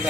গত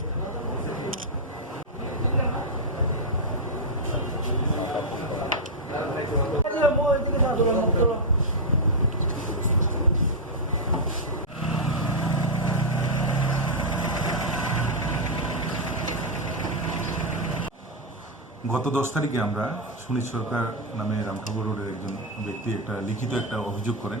10 তারিখে আমরা সুনীল সরকার নামে রামঠাকুর রোডের একজন ব্যক্তি লিখিত একটা অভিযোগ করেন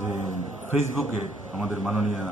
যে ফেসবুকে আমাদের মাননীয়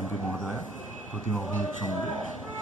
এমপি মহোদয়া প্রতিমা ভৌমিক সম্বন্ধে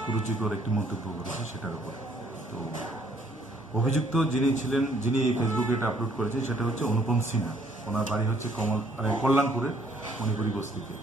কুরুচিকর একটি মন্তব্য করেছে সেটার উপরে। তো অভিযুক্ত যিনি এই ফেসবুকে এটা আপলোড করেছে সেটা হচ্ছে অনুপম সিনহা। ওনার বাড়ি হচ্ছে কল্যাণপুরের মণিপুরি বস্তিতে।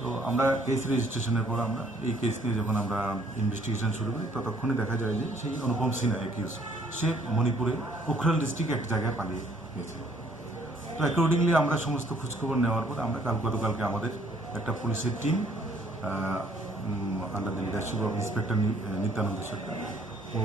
তো আমরা কেস রেজিস্ট্রেশনের পর আমরা এই কেস নিয়ে যখন আমরা ইনভেস্টিগেশন শুরু করি ততক্ষণে দেখা যায় যে সেই অনুপম সিনহা অ্যাকিউজ সে মণিপুরে উখরাল ডিস্ট্রিক্ট এক জায়গায় পালিয়ে গেছে। তো অ্যাকর্ডিংলি আমরা সমস্ত খোঁজখবর নেওয়ার পর আমরা গতকালকে আমাদের একটা পুলিশের team under the leadership of inspector Nityananda Sarkar ও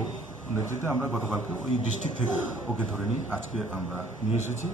নেতৃত্বে আমরা গতকালকে ওই ডিস্ট্রিক্ট থেকে ওকে ধরে নিয়ে আজকে আমরা নিয়ে এসেছি।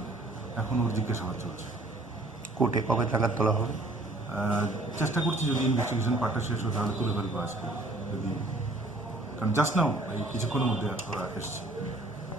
এখন ওর জিজ্ঞাসাবাদ চলছে। কোর্টে কবে টাকা তোলা হবে? চেষ্টা করছি যদি ইনভেস্টিগেশন পার্টটা শেষ হয় তাহলে তুলে ফেলবো আজকে, যদি কারণ জাস্ট নাও এই কিছুক্ষণের মধ্যে ওরা এসছে।